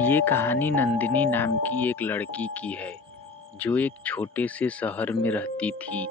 ये कहानी नंदिनी नाम की एक लड़की की है जो एक छोटे से शहर में रहती थी।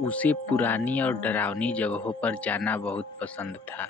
उसे पुरानी और डरावनी जगहों पर जाना बहुत पसंद था।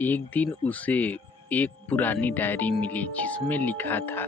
एक दिन उसे एक पुरानी डायरी मिली जिसमें लिखा था,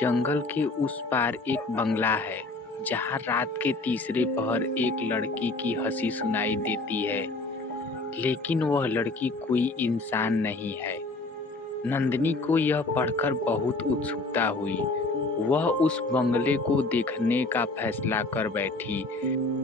जंगल के उस पार एक बंगला है जहाँ रात के तीसरे पहर एक लड़की की हंसी सुनाई देती है, लेकिन वह लड़की कोई इंसान नहीं है। नंदिनी को यह पढ़कर बहुत उत्सुकता हुई। वह उस बंगले को देखने का फैसला कर बैठी।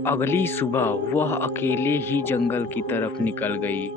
अगली सुबह वह अकेले ही जंगल की तरफ निकल गई।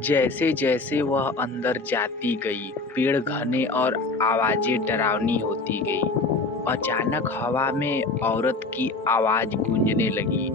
जैसे जैसे वह अंदर जाती गई, पेड़ घने और आवाजें डरावनी होती गई। अचानक हवा में औरत की आवाज गूंजने लगी,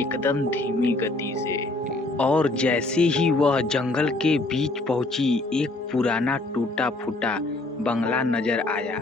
एकदम धीमी गति से। और जैसे ही वह जंगल के बीच पहुंची, एक पुराना टूटा फूटा बंगला नजर आया।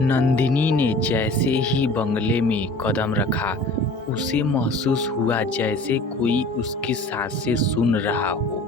नंदिनी ने जैसे ही बंगले में कदम रखा, उसे महसूस हुआ जैसे कोई उसकी सांसें सुन रहा हो।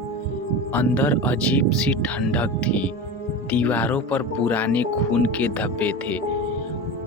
अंदर अजीब सी ठंडक थी। दीवारों पर पुराने खून के धब्बे थे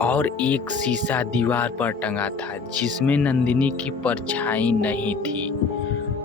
और एक शीशा दीवार पर टंगा था जिसमें नंदिनी की परछाई नहीं थी।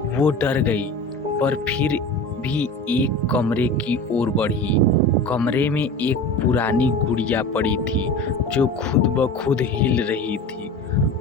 वो डर गई, पर फिर भी एक कमरे की ओर बढ़ी। कमरे में एक पुरानी गुड़िया पड़ी थी जो खुद ब खुद हिल रही थी।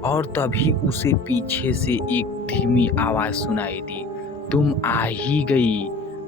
और तभी उसे पीछे से एक धीमी आवाज सुनाई दी, तुम आ ही गई,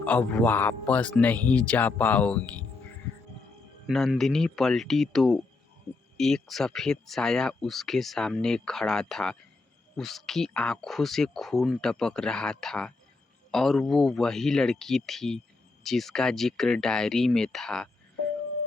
अब वापस नहीं जा पाओगी। नंदिनी पलटी तो एक सफेद साया उसके सामने खड़ा था। उसकी आंखों से खून टपक रहा था और वो वही लड़की थी जिसका जिक्र डायरी में था।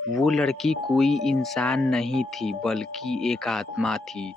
वो लड़की कोई इंसान नहीं थी बल्कि एक आत्मा थी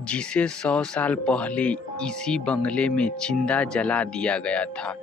जिसे 100 साल पहले इसी बंगले में जिंदा जला दिया गया था।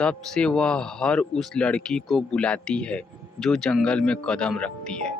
तब से वह हर उस लड़की को बुलाती है जो जंगल में कदम रखती है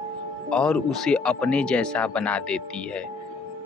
और उसे अपने जैसा बना देती है।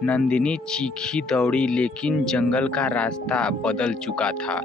नंदिनी चीखी दौड़ी, लेकिन जंगल का रास्ता बदल चुका था।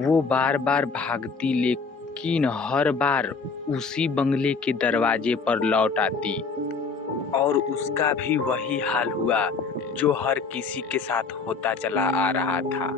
वो बार बार भागती, लेकिन हर बार उसी बंगले के दरवाजे पर लौट आती। और उसका भी वही हाल हुआ जो हर किसी के साथ होता चला आ रहा था।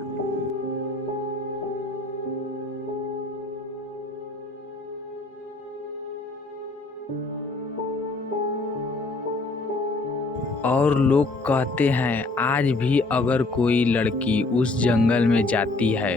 और लोग कहते हैं आज भी अगर कोई लड़की उस जंगल में जाती है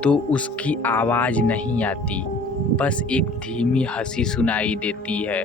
तो उसकी आवाज़ नहीं आती, बस एक धीमी हंसी सुनाई देती है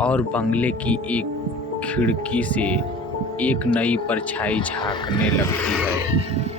और बंगले की एक खिड़की से एक नई परछाई झांकने लगती है।